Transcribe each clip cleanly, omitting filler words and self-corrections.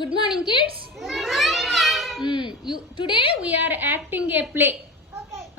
Good morning, kids. Good morning. Today we are acting a play.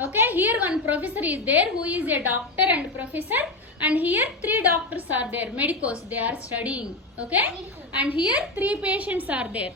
Okay. Here one professor is there who is a doctor and professor, and here three doctors are there, medicos. They are studying. Okay. And here three patients are there.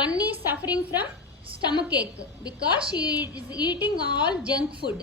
One is suffering from stomach ache because she is eating all junk food,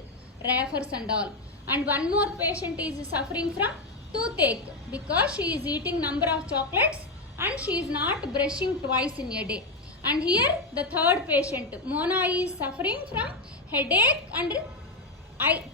wafers and all. And one more patient is suffering from toothache because she is eating number of chocolates and she is not brushing twice in a day. And here the third patient, Mona, is suffering from headache and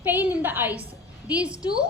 pain in the eyes. These two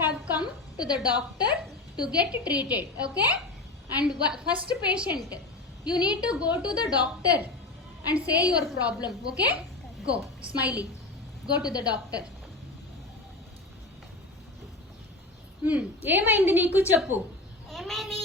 have come to the doctor to get treated. Okay. And first patient, you need to go to the doctor and say your problem. Okay. Go, smiley. Go to the doctor. ఏమైంది నీకు చెప్పు. ఏమైంది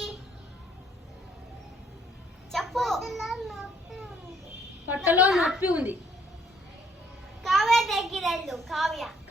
చెప్పు. పొట్టలో నొప్పి ఉంది. కావ్య దగ్గరికి వెళ్ళు.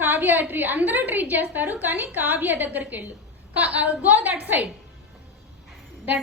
కావ్య అందరూ ట్రీట్ చేస్తారు కానీ కావ్య దగ్గరికి వెళ్ళు. Go that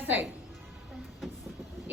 side.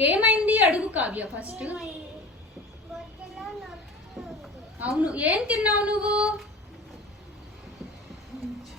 ఏమైంది అడుగు కావ్య ఫస్ట్. అవును, ఏం తిన్నావు నువ్వు?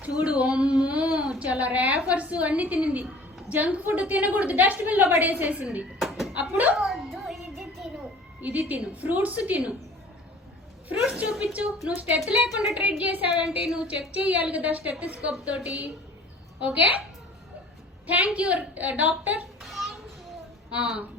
చూడు, అమ్మో చాలా రేఫర్స్ అన్ని తినింది. జంక్ ఫుడ్ తినకూడదు, డస్ట్బిన్ లో పడేసేసింది. అప్పుడు ఇది తిను, ఫ్రూట్స్ తిను. ఫ్రూట్స్ చూపించు. నువ్వు స్టెత్ లేకుండా ట్రీట్ చేసావంటే నువ్వు చెక్ చేయాలి కదా స్టెతస్కోప్ తోటి. Okay, thank you doctor.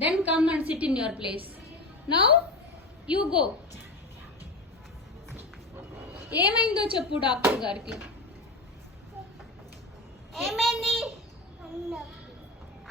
Then come and sit in your place. Now you go. ఏమైందో చెప్పు డాక్టర్ గారికి. ఏమైంది?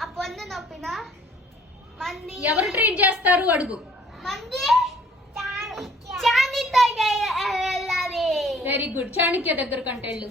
ఆ పొందు నొప్పినా? మంది ఎవరు ట్రీట్ చేస్తారు అడుగు. మంది చాణిక్య వెళ్ళాలి. Very good. చాణక్య దగ్గర కంటెళ్ళు.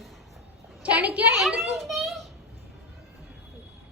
చాణక్య ఎందుకు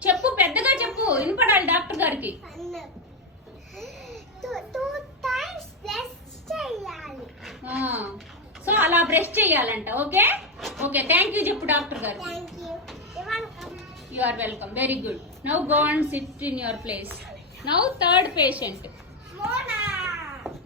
చెప్పు, పెద్దగా చెప్పు, వినపడాలి డాక్టర్ గారికి. సో అలా బ్రష్ చేయాలంట. ఓకే ఓకే, థ్యాంక్ యూ చెప్పు డాక్టర్ గారు. You are welcome. Very good. Now go and sit in your place. Now third patient.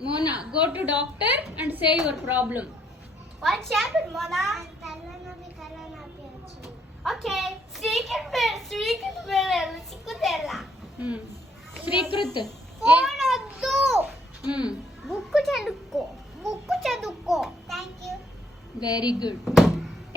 Mona, go to doctor and say your problem. What's happened, Mona? Okay. Srikrut. Phone వద్దు. Book చదువుకో. Thank you. Very good.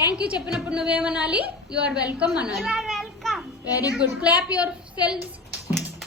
Thank you చెప్పినప్పుడు నువ్వేమనాలి? You are welcome అనాలి. You are welcome. Very good. Clap yourselves.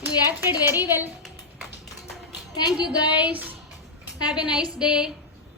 You acted very well. Thank you guys. Have a nice day.